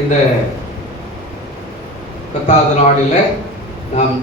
இந்த 10வது நாளில் நாம்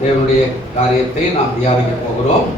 தேவனுடைய காரியத்தை நாம் தியானிக்க போகிறோம்.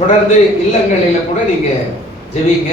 தொடர்ந்து இல்லங்களில் கூட நீங்கள் ஜெபிங்க.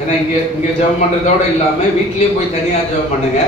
ஏன்னா இங்கே ஜெபம் பண்ணுறதோடு இல்லாமல் வீட்லேயும் போய் தனியாக ஜெபம் பண்ணுங்க.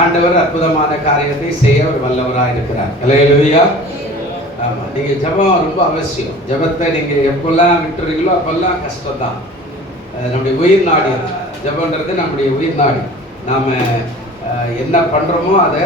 ஆண்டவர் அற்புதமான காரியத்தை செய்ய வல்லவராக இருக்கிறார். அல்லேலூயா. ஆமாம், நீங்கள் ஜெபம் ரொம்ப அவசியம். ஜெபத்தை நீங்கள் எப்பெல்லாம் விட்டுறீங்களோ அப்பெல்லாம் கஷ்டம்தான். நம்முடைய உயிர் நாடி ஜெபன்றது நம்முடைய உயிர் நாடி. நாம் என்ன பண்ணுறோமோ அதை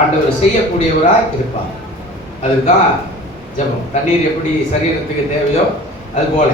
ஆண்டவர் செய்யக்கூடியவராக இருப்பார். அதுதான் ஜெபம். தண்ணீர் எப்படி சரீரத்துக்கு தேவையோ அது போல.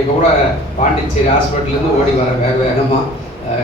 இப்போ கூட பாண்டிச்சேரி ஹாஸ்பிட்டல்லேருந்து ஓடி வர வேகமாக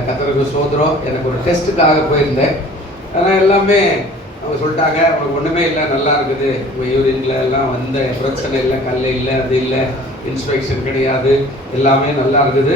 கர்த்தருக்கு சோதரம். எனக்கு ஒரு டெஸ்ட்டுக்காக போயிருந்தேன். ஆனால் எல்லாமே அவங்க சொல்லிட்டாங்க, அவங்களுக்கு ஒன்றுமே இல்லை, நல்லா இருக்குது, உங்கள் யூரின்ல எல்லாம் வந்த பிரச்சனை இல்லை, கல் இல்லை, அது இல்லை, இன்ஸ்பெக்ஷன் கிடையாது, எல்லாமே நல்லா இருக்குது,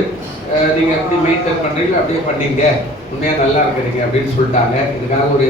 நீங்கள் எப்படி மெயின்டைன் பண்ணுறீங்களோ அப்படியே பண்ணிங்க, உண்மையாக நல்லா இருக்கிறீங்க அப்படின்னு சொல்லிட்டாங்க. இதுக்காக ஒரு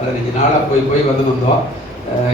15 நாளாக போய் வந்தோம்.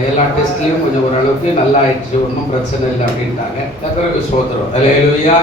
எல்லா டெஸ்ட்லேயும் கொஞ்சம் ஓரளவுக்கு நல்லா ஆயிடுச்சு, ஒன்றும் பிரச்சனை இல்லை அப்படின்ட்டாங்க. கர்த்தருக்கு ஸ்தோத்திரம். அல்லேலூயா.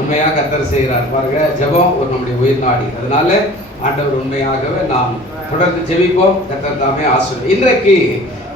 உண்மையாக கர்த்தர் செய்கிறார் பாருங்க. ஜெபம் ஒரு நம்முடைய உயிர் நாடி. அதனால ஆண்டவர் உண்மையாகவே நாம் தொடர்ந்து ஜெபிப்போம். கர்த்தர் தாமே ஆசீர்வதிப்பார். இன்றைக்கு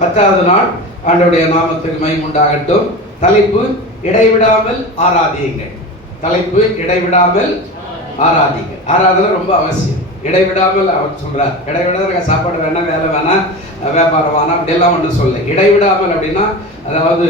10வது நாள். ஆண்டவருடைய நாமத்துக்கு மகிமை உண்டாகட்டும். தலைப்பு இடைவிடாமல் ஆராதியுங்கள். தலைப்பு இடைவிடாமல் ஆராதியுங்கள். ஆராதனை ரொம்ப அவசியம். இடைவிடாமல் அவர் சொல்றார். இடைவிடாத சாப்பாடு வேணாம், வேலை வேணாம், வியாபாரம் வேணாம், அப்படியெல்லாம் ஒன்றும் சொல்ல. இடைவிடாமல் அப்படின்னா அதாவது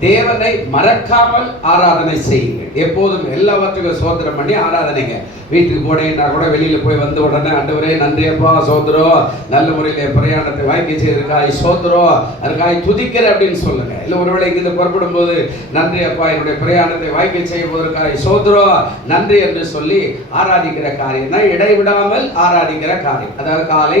தேவனை மறக்காமல் ஆராதனை செய்யுங்கள். எப்போதும் எல்லாவற்றுக்கும் சோதரம் பண்ணி ஆராதனைங்க. வீட்டுக்கு போனீங்கன்னா கூட வெளியில் போய் வந்த உடனே ஆண்டவரே நன்றியப்பா சோதரம், நல்ல முறையில் பிரயாணத்தை வாய்க்க செய்திருக்காய் சோதரம், அதுக்காய் துதிக்கிற அப்படின்னு சொல்லுங்க. இல்லை ஒருவேளை இங்கிருந்து புறப்படும் போது நன்றியப்பா என்னுடைய பிரயாணத்தை வாய்க்க செய்ய போவதற்காய் சோதரம் நன்றி என்று சொல்லி ஆராதிக்கிற காரியம் தான் இடைவிடாமல் ஆராதிக்கிற காரியம். அதாவது காலை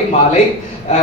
மாலை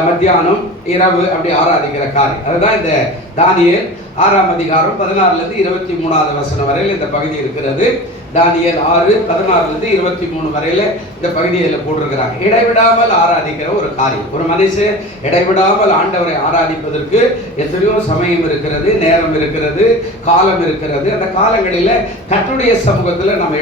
மத்தியானம் இரவு அப்படி ஆராதிக்கிற காரியம். அதுதான் இந்த தானியேல் 6ஆம் அதிகாரம் 16லிருந்து 23வது வசனம் வரையில் இந்த பகுதி இருக்கிறது. தானியேல் 6:16லிருந்து 23 வரையில இந்த பகுதியில் போட்டிருக்கிறாங்க. இடைவிடாமல் ஆராதிக்கிற ஒரு காரியம். ஒரு மனுஷன் இடைவிடாமல் ஆண்டவரை ஆராதிப்பதற்கு எத்தனையோ சமயம் இருக்கிறது, நேரம் இருக்கிறது, காலம் இருக்கிறது. அந்த காலங்களில் கர்த்தருடைய சமூகத்தில் நம்ம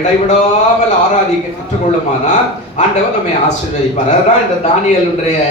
இடைவிடாமல் ஆராதிக்க கற்றுக்கொள்ளுமானால் ஆண்டவர் நம்மை ஆசீர்வதிப்பார். அதுதான் இந்த தானியேலுடைய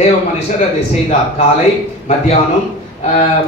தேவ மனுஷர் அதை செய்தார். காலை மத்தியானம்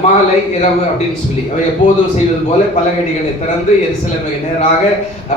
மாலை இரவு அப்படின்னு சொல்லி அவர் எப்போதும் செய்வது போல பலகணிகளை திறந்து எருசலேமுக்கு நேராக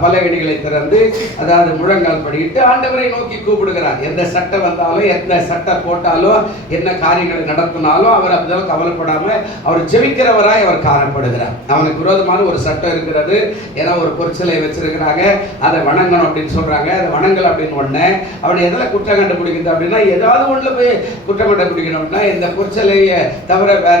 பலகணிகளை திறந்து அதாவது முழங்கால் படிக்கிட்டு ஆண்டவரை நோக்கி கூப்பிடுகிறார். எந்த சட்டை வந்தாலும் எந்த சட்டை போட்டாலும் என்ன காரியங்களை நடத்தினாலும் அவர் அப்படிதான் கவலைப்படாம அவர் ஜெபிக்கிறவராய் அவர் காணப்படுகிறார். அவனுக்கு விரோதமான ஒரு சட்டம் இருக்கிறது. ஏன்னா ஒரு பொற்சிலை வச்சிருக்கிறாங்க, அதை வணங்கணும் அப்படின்னு சொல்றாங்க. அதை வணங்கல் அப்படின்னு ஒண்ணு அவனை எதில் குற்றம் கண்டுபிடிக்குது அப்படின்னா ஏதாவது ஒன்றுல போய் குற்றம் கண்டுபிடிக்கணும் அப்படின்னா இந்த பொற்சிலையை தவிர வேற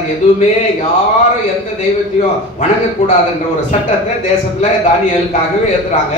எதுவுமே யாரும் எந்த தெய்வத்தையும் வணங்கக்கூடாதுன்ற ஒரு சட்டத்தை தேசத்துல தானியேலுக்காகவே ஏத்துறாங்க.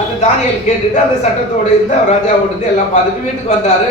அந்த தானியேல் கேட்டுட்டு அந்த சட்டத்தோடு இருந்து ராஜாவோடு எல்லாம் பார்த்துட்டு வீட்டுக்கு வந்தாரு.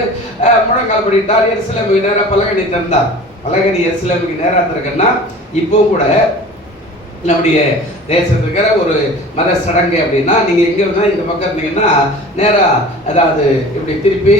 முழங்கால் படிட்டார். எருசலேமுக்கு நேராக பலகணி திறந்தார். பலகணி எருசலேமுக்கு நேராக திறக்குன்னா இப்போ கூட நம்முடைய தேசத்துக்கு இருக்கிற ஒரு மத சடங்கு அப்படின்னா நீங்கள் எங்கே இருந்தால் இந்த பக்கம் இருந்தீங்கன்னா நேராக அதாவது இப்படி திருப்பி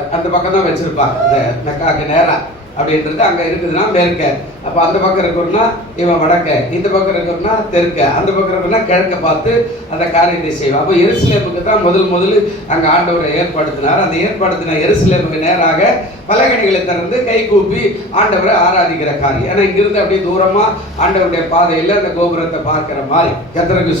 அந்த பக்கம் தான் வச்சுருப்பாங்க. இந்த மெக்காவுக்கு நேராக அப்படின்றது அங்கே இருக்குதுன்னா மேற்க. அப்போ அந்த பக்கம் இருக்கிறோம்னா இவன் வடக்க, இந்த பக்கம் இருக்கிறோம்னா தெற்க, அந்த பக்கம் இருக்கிறோம்னா கிழக்க பார்த்து அந்த காரியத்தை செய்வான். அப்போ எருசலேமுக்கு தான் முதல் அங்கே ஆண்டவரை ஏற்படுத்தினார். அந்த ஏற்படுத்தின எருசலேமுக்கு நேராக பலகணிகளை திறந்து கை கூப்பி ஆண்டவரை ஆராதிக்கிற காரியம். ஏன்னா இங்கிருந்து அப்படியே தூரமாக ஆண்டவருடைய பாதையில் அந்த கோபுரத்தை பார்க்குற மாதிரி கர்த்தருக்கு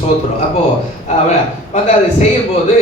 ஸ்தோத்திரம். அப்போது அவன் வந்து அதை செய்யும் போது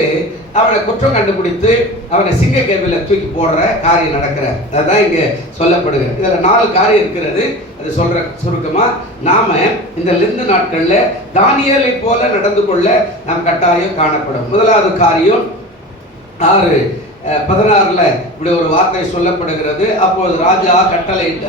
அவனை குற்றம் கண்டுபிடித்து அவனை சிங்க கேபில தூக்கி போடுற காரியம் நடக்கிற அதுதான் இங்கே சொல்லப்படுகிறது. இதில் 4 காரியம் இருக்கிறது. அது சொல்ற சுருக்கமா நாம இந்த லெந்து நாட்களில் தானியேலை போல நடந்து கொள்ள நாம் கட்டாயம் காணப்படும். முதலாவது காரியம் 6:16 இப்படி ஒரு வார்த்தை சொல்லப்படுகிறது. அப்போது ராஜா கட்டளையிட்ட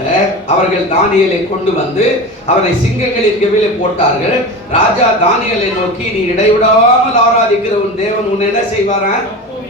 அவர்கள் தானியேலை கொண்டு வந்து அவனை சிங்கங்களின் கெபிலே போட்டார்கள். ராஜா தானியேலை நோக்கி நீ இடைவிடாமல் ஆராதிக்கிற உன் தேவன் உன்னை என்ன செய்வாரா?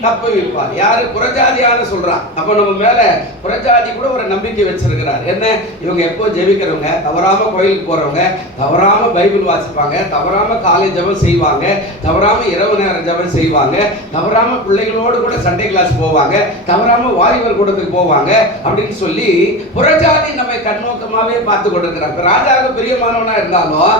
தப்புவிப்பார். யாரு? புறஜாதியான சொல்றான். அப்ப நம்ம மேல புறஜாதி கூட ஒரு நம்பிக்கை வச்சிருக்கிறார். என்ன? இவங்க எப்போ ஜெபிக்கிறவங்க, தவறாம கோயிலுக்கு போறவங்க, தவறாம பைபிள் வாசிப்பாங்க, தவறாம காலை ஜெபம் செய்வாங்க, தவறாம இரவு நேர ஜெபம் செய்வாங்க, தவறாம பிள்ளைகளோடு கூட சண்டே கிளாஸ் போவாங்க, தவறாம வாலிபர் கூடத்துக்கு போவாங்க அப்படின்னு சொல்லி புறஜாதி நம்மை கண்ணோக்கமாவே பார்த்து கொண்டிருக்கிறாங்க. ராஜாவுக்கு பிரியமானவனா இருந்தாலும்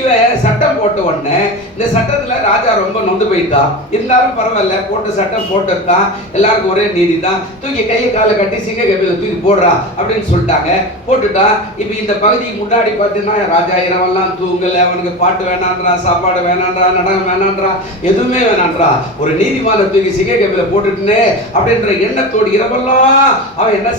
இவன் சட்டம் போட்ட உடனே இந்த சட்டத்துல ராஜா ரொம்ப நொந்து போயிட்டான். இருந்தாலும் பரவாயில்ல, போட்ட சட்டம் போட்டதுதான், எல்லாருக்கும் ஒரே நீதி தான், தூக்கி கையை காலை கட்டி சிங்க கபில தூக்கி போடுறா அப்படின்னு சொல்லிட்டாங்க. போட்டுட்டான். இப்ப இந்த பகுதிக்கு முன்னாடி பார்த்தீங்கன்னா ராஜா இரவெல்லாம் தூங்கல, அவனுக்கு பாட்டு வேணான்றா, சாப்பாடு வேணான்றா, நடனம் வேணான்றா, எதுவுமே வேணான்றா. ஒரு நீதிமான தூக்கி சிங்க கபில போட்டுட்டுனே அப்படின்ற எண்ணத்தோடு இரவெல்லாம் அவன் என்ன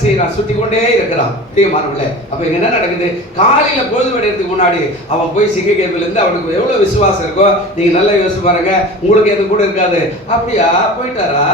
செய்யறான்? சுத்தி கொண்டே இருக்கிறான். பிரியமானவர்களே, அப்ப என்ன நடக்குது? காலையில பொழுது விடையறதுக்கு முன்னாடி அவன் போய் சிங்க கபில இருந்து அவனுக்கு எவ்வளவு விசுவாசம் இருக்கோ நீங்க நல்லா யோசிச்சு பாருங்க. உங்களுக்கு எது கூட இருக்காது. அப்படியா போயிட்டாரா?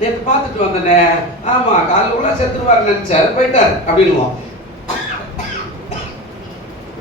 நேற்று பார்த்துட்டு வந்தனே, ஆமா காலையில் உள்ள செத்துருவாரு நினைச்சாரு, போயிட்டாரு அப்படின்னுவோம்.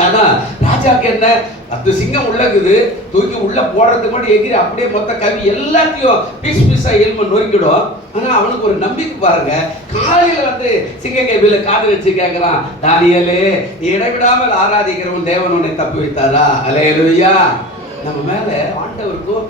அதான் ராஜாக்கு என்ன, 10 சிங்கம் உள்ளக்குது, தூக்கி உள்ள போடுறதுக்கு மட்டும் எகிரி அப்படியே மொத்த கவி எல்லாத்தையும் பீஸ் பீஸா எலும்பு நொறுக்கிடும். ஆனா அவனுக்கு ஒரு நம்பிக்கை பாருங்க. காலையில வந்து சிங்க கைவில காது வச்சு கேட்கிறான், தானியேலே நீ இடைவிடாமல் ஆராதிக்கிறவன் தேவன் உன்னை தப்பு வைத்தாரா? அல்லேலூயா. நம்ம மேல ஆண்டவருக்கும்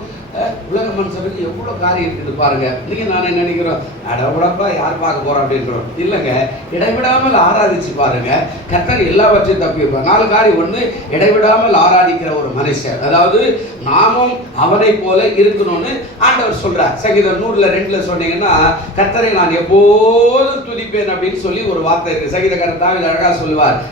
உலக மனுஷனுக்கு எவ்வளவு காரியம் இருக்குது பாருங்க. நீங்க நானே நினைக்கிறோம், அடவுடப்பா யார் பார்க்க போறோம் அப்படின்றோம். இல்லைங்க, இடைவிடாமல் ஆராதிச்சு பாருங்க, கர்த்தர் எல்லாவற்றையும் தப்பி வைப்பார். 4 காரியம். 1, இடைவிடாமல் ஆராதிக்கிற ஒரு மனுஷன், அதாவது நாமும் அவனை போல இருக்கணும்னு ஆண்டவர் சொல்றார். சங்கீதம் 100:2 சொன்னீங்கன்னா, கர்த்தரை நான் எப்போதும் துதிப்பேன் அப்படின்னு சொல்லி ஒரு வார்த்தை இருக்கு. சங்கீதக்காரர் தாவீது அழகா சொல்லுவார்.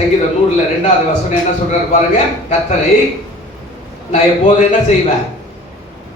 சங்கீதம் 100:2 என்ன சொல்றாரு பாருங்க, கர்த்தரை நான் எப்போதும் என்ன செய்வேன்?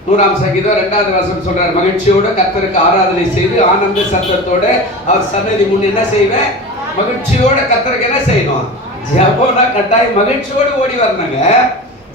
100ஆம் சங்கீதம் 2 சொல்றாரு, மகிழ்ச்சியோட கர்த்தருக்கு ஆராதனை செய்து ஆனந்த சத்தத்தோட அவர் சன்னதி முன் என்ன செய்வேன்? மகிழ்ச்சியோட கர்த்தருக்கு என்ன செய்யணும்? ஜெபம்னா கட்டாயம் மகிழ்ச்சியோடு ஓடி வரணுங்க.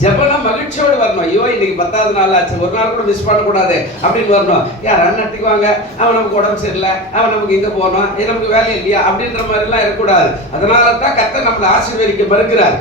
ஜெபம்னா மகிழ்ச்சியோடு வரணும். ஐயோ இன்னைக்கு 10வது நாள் ஆச்சு, ஒரு நாள் கூட மிஸ் பண்ணக்கூடாது அப்படின்னு வரணும். யார் அண்ணத்துக்கு வாங்க, அவன் நமக்கு உடம்பு சரியில்லை, அவன் நமக்கு இங்கே போகணும், நமக்கு வேலை இல்லையா அப்படின்ற மாதிரிலாம் இருக்கக்கூடாது. அதனால தான் கர்த்தர் நம்மளை ஆசீர்வதிக்க மறுக்கிறார்.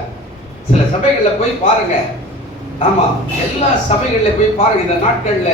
சில சபைகளில் போய் பாருங்க, ஆமா எல்லா சபைகள்ல போய் பாருங்க, இந்த நாட்கள்ல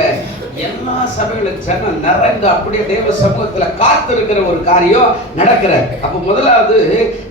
எல்லா சபைகளும் ஜனம் நிறைந்து அப்படியே தேவ சமூகத்துல காத்து இருக்கிற ஒரு காரியம் நடக்கிற. அப்ப முதலாவது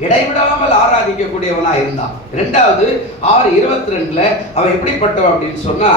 இடைவிடாமல் ஆராதிக்கக்கூடியவனா இருந்தான். 2வது 6:22 அவன் எப்படிப்பட்டவன் அப்படின்னு சொன்னா,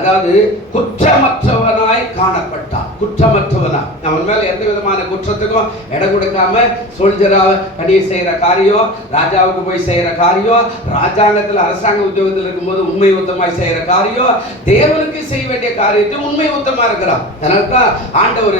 அதாவது குற்றமற்றவனாய் காணப்பட்டான். குற்றமற்றவனா, அவன் மேல எந்த விதமான குற்றத்துக்கும் இடம் கொடுக்காம சோல்ஜரா பணியை செய்யற காரியம், ராஜாவுக்கு போய் செய்யற காரியம், ராஜாங்கத்துல அரசாங்க உத்தியோகத்தில் இருக்கும்போது உண்மை உத்தமாய் செய்யற காரியம், தேவனுக்கு செய்ய வேண்டிய காரியத்தை உண்மை இருக்கிறான். அதனால்தான் ஆண்டவர்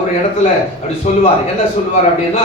ஒரு இடத்துல அப்படி சொல்லுவார். என்ன சொல்லுவார் அப்படின்னா,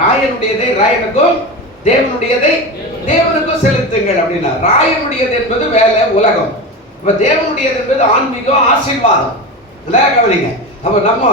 ராயனுடையதை ராயனுக்கும் தேவனுடையதை தேவனுக்கும் செலுத்துங்கள் அப்படின்னா. ராயனுடையது என்பது வேலை உலகம், தேவனுடையது என்பது ஆன்மீகம் ஆசீர்வாதம். கவனிங்க. அப்ப நம்ம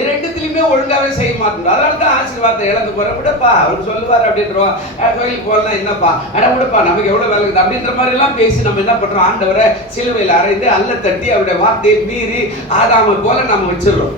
இரண்டுத்திலுமே ஒழுங்காவே செய்ய மாட்டோம். அதனால தான் ஆசீர்வாதத்தை இழந்து போற. விடப்பா அவர் சொல்லுவார் அப்படின்றோம், கோயிலுக்கு போகலாம் என்னப்பா, விடப்பா நமக்கு எவ்வளவு வேலை இருக்குது அப்படின்ற மாதிரி எல்லாம் பேசி நம்ம என்ன பண்றோம்? ஆண்டவரை சிலுவையில் அறைந்து அல்ல தட்டி அவருடைய வார்த்தையை மீறி ஆதாமை போல நம்ம வச்சிடறோம்.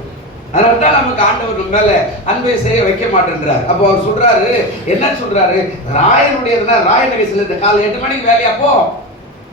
அதனால தான் நமக்கு ஆண்டவர் மேல அன்பை செய்ய வைக்க மாட்டேன்றார். அப்போ அவர் சொல்றாரு, என்ன சொல்றாரு? ராயனுடையதுன்னா ராயனுக்கு சில காலை 8 மணிக்கு வேலையா போ,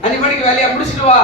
5 மணிக்கு வேலையா முடிச்சுட்டு வா.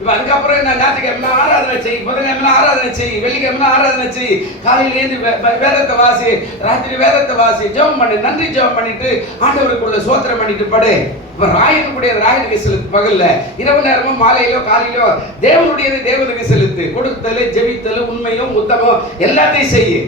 இப்ப அதுக்கப்புறம் என்ன, ஞாயிற்றுக்கிழமை ஆராதனை செய், புதன்கிழமை ஆராதனை செய், வெள்ளிக்கிழமை ஆராதனை செய், காலையில ஏந்து வேதத்தை வாசி, ராத்திரி வேதத்தை வாசி, ஜெபம் பண்ணி நன்றி ஜெபம் பண்ணிட்டு ஆண்டவருக்குள்ள சோத்திரம் பண்ணிட்டு படு. இப்ப ராயனுடைய ராயனுக்கு செலுத்து, பகல்ல இரவு நேரமும் மாலையிலோ காலையிலோ தேவனுடையது தேவனுக்கு செலுத்து. கொடுத்தல், ஜெபித்தல், உண்மையும் உத்தமம் எல்லாத்தையும் செய்யு.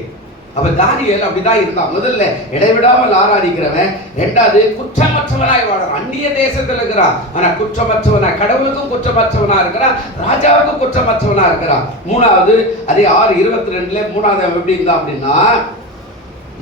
அப்ப தானியேல் அப்படிதான் இருந்தான். முதல்ல இடைவிடாமல் ஆராதிக்கிறவன். 2வது குற்றமற்றவனாய் வாழறான். அந்நிய தேசத்தில் இருக்கிறான், ஆனா குற்றமற்றவனா, கடவுளுக்கும் குற்றமற்றவனா இருக்கிறான், ராஜாவுக்கும் குற்றமற்றவனா இருக்கிறான். 3வது அதே 6:22 3வது எப்படி இருந்தான் அப்படின்னா,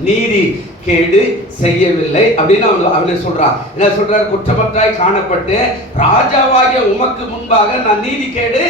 நீதி கேடு செய்யவில்லை அப்படின்னு அவனை சொல்றான். என்ன சொல்றாரு? குற்றமற்றாய் காணப்பட்டு ராஜாவாகிய உமக்கு முன்பாக நான் நீதி கேடு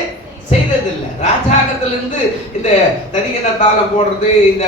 செய்ததில்லை. ராஜாங்கத்திலிருந்து இந்த தனிகன தாளம் போடுறது, இந்த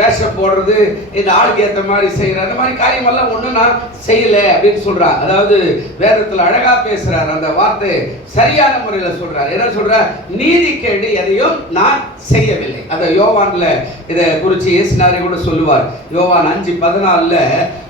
வேஷம் போடுறது, இந்த ஆளுக்கு ஏற்ற மாதிரி செய்யற அந்த மாதிரி காரியம் எல்லாம் ஒண்ணு நான் செய்யல அப்படின்னு சொல்றான். அதாவது வேதத்துல அழகா பேசுறார், அந்த வார்த்தை சரியான முறையில சொல்றார். என்ன சொல்ற? நீதி கேடு எதையும் நான் செய்யவில்லை. அத யோவான்ல இதை குறிச்சு இயேசுநாதர் கூட சொல்லுவார். யோவான் 5:14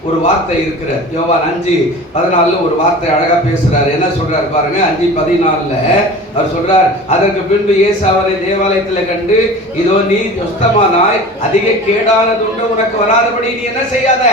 ஒரு வார்த்தை இருக்கிறது. யோவான் 5:14 ஒரு வார்த்தை அழகா பேசுறாரு. என்ன சொல்றாரு பாருங்க, 5:14 அவர் சொல்றார், அதற்கு பின்பு இயேசு அவரை தேவாலயத்தில் கண்டு, இதோ நீ சுத்தமானாய், அதிக கேடானது உண்டு உனக்கு வராதபடி நீ என்ன செய்யாத,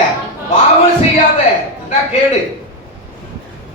பாவம் செய்யாத. கேடு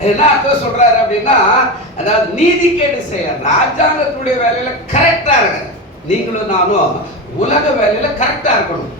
என்ன அர்த்தம் சொல்றாரு அப்படின்னா, அதாவது நீதி கேடு செய்ய ராஜாங்கத்துடைய வேலையில கரெக்டா இருக்க. நீங்களும் நானும் உலக வேலையில கரெக்டா இருக்கணும்.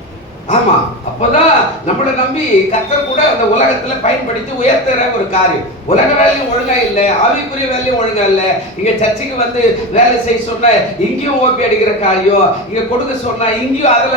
ஆமா, அப்பதான் நம்மளை நம்பி கர்த்தர் கூட அந்த உலகத்துல பயன்படுத்தி உயர்த்துற ஒரு காரியம். உலக வேலையும் ஒழுங்கா இல்லை, ஆவிக்குரிய வேலையும் ஒழுங்கா இல்லை. இங்க சர்ச்சுக்கு வந்து வேலை செய்ய சொன்ன இங்கேயும் ஓப்பி அடிக்கிற காரியம், இங்க கொடுக்க சொன்னா இங்கேயும் அதுல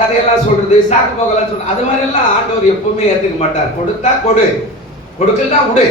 கதையெல்லாம் சொல்றது, சாக்கு போகலாம் சொல்றது, அது மாதிரி எல்லாம் ஆண்டவர் எப்பவுமே ஏத்துக்க மாட்டார். கொடுத்தா கொடு, கொடுக்கலாம் விடு.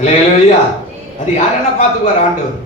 இல்லையா? அது யாரென்னா பார்த்துக்குவார் ஆண்டவர்.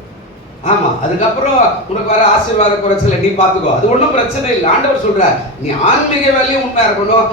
ஆமா, அதுக்கப்புறம் உனக்கு வர ஆசீர்வாத குறைச்சல நீ பார்த்துக்கோ, அது ஒன்றும் பிரச்சனை இல்லை. ஆண்டவர் சொல்றார், நீ ஆன்மீக வேலையும் உண்மையா இருக்கணும்,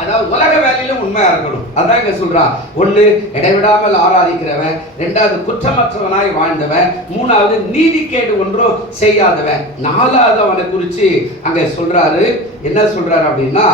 அதாவது உலக வேலையிலும் உண்மையா இருக்கணும். அதான் இங்க சொல்றா, ஒண்ணு இடைவிடாமல் ஆராதிக்கிறவன், ரெண்டாவது குற்றமற்றவனாய் வாழ்ந்தவன், மூணாவது நீதிக்கேடு ஒன்றும் செய்யாதவன், நாலாவது அவனை குறிச்சு அங்க சொல்றாரு. என்ன சொல்றாரு அப்படின்னா,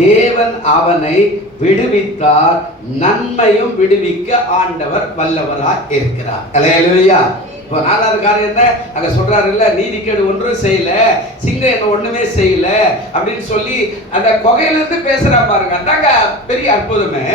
தேவன் அவனை விடுவித்தார், நன்மையும் விடுவிக்க ஆண்டவர் வல்லவராய் இருக்கிறார். அல்லேலூயா. இப்போ நாலாவது காரியம் என்ன அங்க சொல்றாரு இல்ல, நீதிக்கேடு ஒன்றும் செய்யல, சிங்கம் என்ன ஒண்ணுமே செய்யல அப்படின்னு சொல்லி அந்த கொகையிலிருந்து பேசுறா பாருங்க. அதாங்க பெரிய அற்புதமே.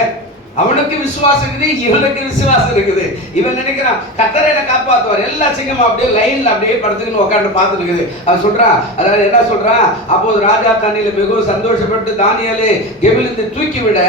அவனுக்கு விசுவாசம் இருக்குது, இவனுக்கு விசுவாசம் இருக்குது. இவன் நினைக்கிறான் கர்த்தர் என்ன காப்பாற்றுவார், எல்லா சிங்கமும் அப்படியே லைன்ல அப்படியே படுத்துக்கின்னு உட்காந்து பார்த்துட்டு இருக்குது. அவன் சொல்றான், அதாவது என்ன சொல்றான், அப்போது ராஜா தண்ணியில மிகவும் சந்தோஷப்பட்டு தானியேலை கெபிலிருந்து தூக்கி விட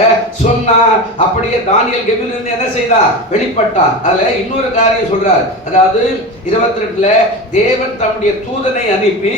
சொன்னார். அப்படியே தானியேல் கெபிலிருந்து என்ன செய்தான், வெளிப்பட்டான். அதுல இன்னொரு காரியம் சொல்றார், அதாவது 22ல தேவன் தம்முடைய தூதனை அனுப்பி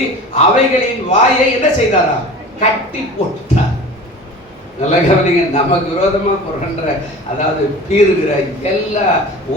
அவைகளின் வாயை என்ன செய்தாரா, கட்டி போட்டார். நல்லா கவனிங்க, நமக்கு விரோதமா புரண்ட, அதாவது பீறுகிற எல்லா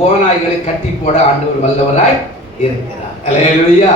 ஓநாய்களை கட்டி போட ஆண்டவர் வல்லவராய் இருக்கிறார். அல்லேலூயா.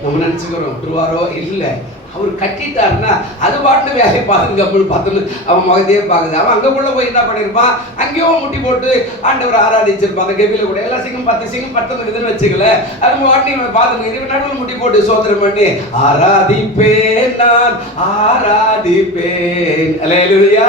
நம்ம நினைச்சுக்கிறோம் விட்டுருவாரோ, இல்லை, அவர் கட்டிட்டாருன்னா அது பாட்டு வேலை பார்த்துங்க அப்படின்னு பார்த்துட்டு அவன் முகத்தையே பார்க்குது. அவன் அங்கே போய் என்ன பண்ணியிருப்பான், அங்கேயும் முட்டி போட்டு ஆண்டவர் ஆராதிச்சிருப்பான். அந்த கெபில கூட எல்லா சிங்கம் 10 சிங்கம் 10 இருக்குதுன்னு வச்சுக்கல, அது வாட்டி பார்த்துங்க, இது நடுவில் முட்டி போட்டு சோதனை பண்ணி ஆராதிப்பேன், நான் ஆராதிப்பேன். அல்லேலூயா.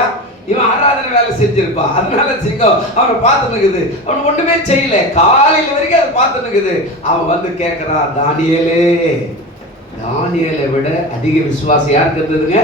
இவன் ஆராதனை வேலை செஞ்சிருப்பான், அதனால சிங்கம் அவனை பார்த்து நிக்குது. அவன் ஒண்ணுமே செய்யல, காலையில் வரைக்கும் அதை பார்த்து நிக்குது. அவன் வந்து கேட்கிறான், தானியேலே, தானியேலை விட அதிக விசுவாசம் யாருக்கு இருந்ததுங்க,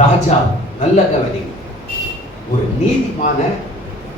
ராஜா. நல்ல கவனி, ஒரு நீதிமான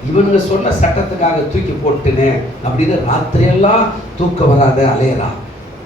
இவனுங்க சொன்ன சட்டத்துக்காக தூக்கி போட்டுனேன் அப்படின்னு ராத்திரியெல்லாம் தூக்க வராத அலையறான்.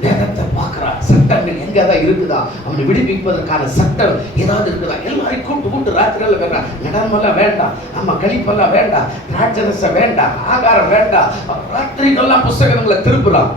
வேதத்தை பார்க்கிறான், சட்டங்கள் எங்கதான் இருக்குதா, அவனை விடுவிப்பதற்கான சட்டம் ஏதாவது இருக்குதா, எல்லாரையும் கூப்பிட்டு ராத்திரியில் வேண்டாம், நடமெல்லாம் வேண்டாம், ஆமா கழிப்பெல்லாம் வேண்டாம், ராட்சரசம் வேண்டாம், ஆகாரம் வேண்டாம், ராத்திரிக்கெல்லாம் புஸ்தகங்களை திருப்புறான்.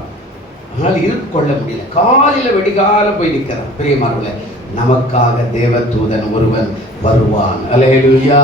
ஆனால் இருக்க முடியல. காலையில வெடிகாலம் போய் நிற்கிறான். பிரியமானவர்களே, நமக்காக தேவதூதன் ஒருவன் வருவான். அல்லேலூயா.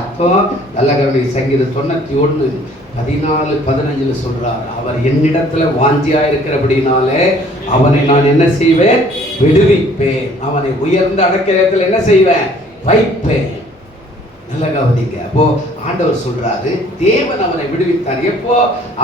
அப்போ நல்ல கவனி, சங்கீதம் 91:14-15 சொல்றார், அவர் என்னிடத்துல வாஞ்சியா இருக்கிறபடினாலே அவனை நான் என்ன செய்வேன், விடுவிப்பேன், அவனை உயர்ந்த அடக்கத்தில் என்ன செய்வேன், வைப்பேன். நல்ல கவனிங்க. அப்போ ஆண்டவர் சொல்றாரு, தேவன் அவனை விடுவித்தார். எப்போ,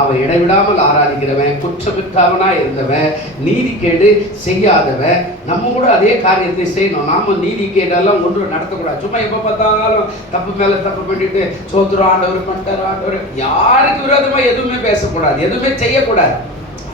அவன் இடைவிடாமல் ஆராதிக்கிறவன், குற்றமிட்டவனா இருந்தவன், நீதிக்கேடு செய்யாதவன். நம்ம கூட அதே காரியத்தை செய்யணும். நாம நீதிக்கேடெல்லாம் ஒன்று நடத்தக்கூடாது. சும்மா எப்ப பார்த்தாலும் தப்பு மேல தப்பு பண்ணிட்டு சோத்திரம் ஆண்டவர் பண்ணிட்டார், ஆண்டவர், யாருக்கு விரோதமா எதுவுமே பேசக்கூடாது, எதுவுமே செய்யக்கூடாது.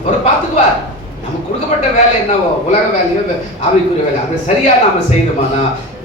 அவர் பார்த்துக்குவார். நமக்கு கொடுக்கப்பட்ட வேலை என்னவோ, உலக வேலையோ ஆவிக்குரிய வேலை, அதை சரியா நாம செய்தோம்னா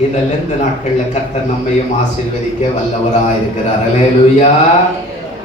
இந்த லெந்து நாட்கள்ல கர்த்தர் நம்மையும் ஆசீர்வதிக்க வல்லவராய் இருக்கிறார். அல்லேலூயா.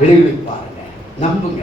விடுவிப்பாருங்க, நம்புங்க.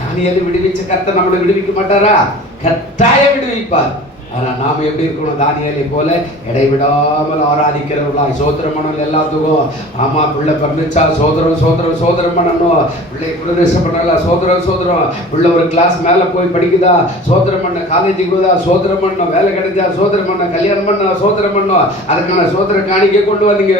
தானியேலை விடுவிச்ச கர்த்தர் நம்மளை விடுவிக்க மாட்டாரா? கட்டாயம் விடுவிப்பார். ஆனா நாம எப்படி இருக்கணும், தானியேலை போல இடைவிடாமல் ஆராதிக்கிறவர்களாய் சோதரம் பண்ணணும். எல்லாத்துக்கும் ஆமா, பிள்ளை பிறந்துச்சா சோதரம் சோதரம் சோதரம் பண்ணணும், பிள்ளை பிரதேசம் பண்ணலாம் சோதரம் சோதரம், பிள்ளை ஒரு கிளாஸ் மேல போய் படிக்குதா சோதரம் பண்ண, காலேஜுக்கு போதா சோதரம் பண்ணணும், வேலை கிடைச்சா சோதரம் பண்ண, கல்யாணம் பண்ண சோதரம் பண்ணணும், அதுக்கான சோதர காணிக்கை கொண்டு வந்து இங்க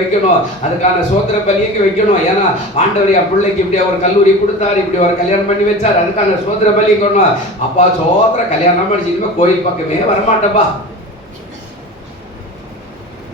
வைக்கணும், அதுக்கான சோதர பலிக்கு வைக்கணும். ஏன்னா ஆண்டவர் என் பிள்ளைக்கு இப்படி ஒரு கல்லூரி கொடுத்தாரு, இப்படி ஒரு கல்யாணம் பண்ணி வச்சார், அதுக்கான சோதர பலி கொள்ளணும். அப்பா சோதர கல்யாணம் பண்ணிச்சுமே கோயில் பக்கமே வரமாட்டேன்.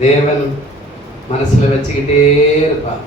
தேவன் மனசுல வச்சுக்கிட்டே இருப்பார்.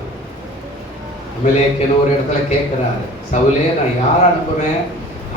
அமலேக்கன் ஒரு இடத்துல கேட்கிறாரு, சவுலே நான் யார் அனுப்புவேன்,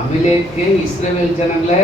அமிலேக்கே இஸ்ரவேல் ஜனங்களை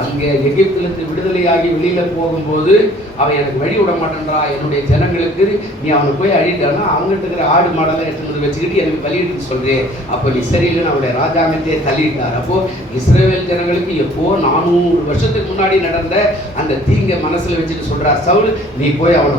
அங்கே எகிப்திலிருந்து விடுதலையாகி வெளியில போகும்போது அவன் எனக்கு வழி விட மாட்டேன்றா, என்னுடைய ஜனங்களுக்கு நீ அவனை போய் அழிட்டானா அவங்ககிட்ட இருக்கிற ஆடு மாடெல்லாம் எடுத்துக்கிட்டு வச்சுக்கிட்டு எனக்கு பலியிட்டு சொல்றேன், அப்போ நீ சரியில்லைன்னு அவனுடைய ராஜாங்கத்தையே தள்ளிட்டார். அப்போ இஸ்ரவேல் ஜனங்களுக்கு எப்போ 400 வருஷத்துக்கு முன்னாடி நடந்த அந்த தீங்கை மனசுல வச்சுட்டு சொல்றார் சவுல், நீ போய் அவனை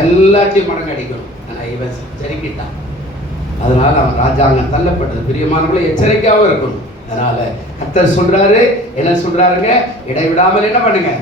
எல்லாத்தையும் மடங்கு அடிக்கணும். ஆனால் இவன் சரிக்கிட்டான். அதனால அவன் ராஜாங்கம் தள்ளப்பட்டது. பிரியமானவர்களே, எச்சரிக்கையாகவும் இருக்கணும். அதனால கர்த்தர் சொல்றாரு, என்ன சொல்றாருங்க, இடைவிடாமல் என்ன பண்ணுங்க,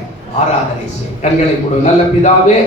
ஆராதனை செய். கண்களை மூடும். நல்ல பிதாவே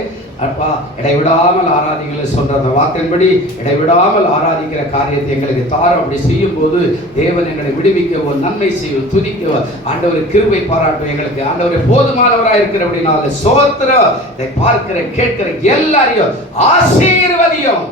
அப்பா, இடைவிடாமல் ஆராதிகளை சொல்ற அந்த வாக்கின்படி இடைவிடாமல் ஆராதிக்கிற காரியத்தை எங்களுக்கு தாரம். அப்படி செய்யும் போது தேவன் எங்களை விடுவிக்கவோ நன்மை செய்யும் துதிக்கவோ ஆண்டவர் கிருபை பாராட்டும். எங்களுக்கு ஆண்டவரை போதுமானவராக இருக்கிற அப்படின்னால சோத்திரம். இதை பார்க்கிற கேட்கிற எல்லாரையும் ஆசீர்வதியும்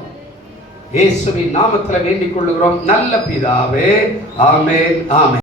இயேசுவின் நாமத்தில் வேண்டிக் கொள்ளுகிறோம் நல்ல பிதாவே. ஆமென், ஆமென்.